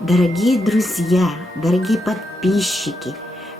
Дорогие друзья, дорогие подписчики,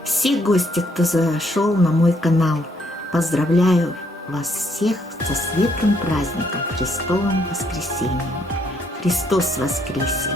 все гости, кто зашел на мой канал, поздравляю вас всех со светлым праздником Христовым воскресением. Христос воскресе!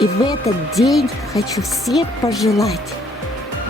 И в этот день хочу всем пожелать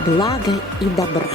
блага и добра.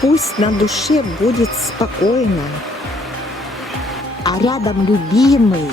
Пусть на душе будет спокойно, а рядом любимые,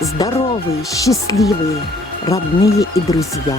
здоровые, счастливые, родные и друзья.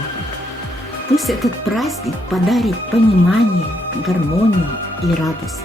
Пусть этот праздник подарит понимание, гармонию и радость.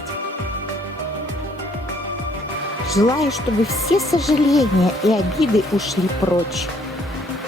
Желаю, чтобы все сожаления и обиды ушли прочь,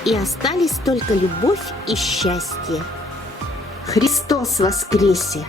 и остались только любовь и счастье. Христос воскресе!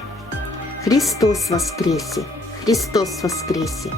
Христос воскресе! Христос воскресе!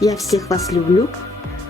Я всех вас люблю,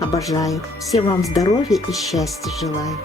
обожаю. Всем вам здоровья и счастья желаю.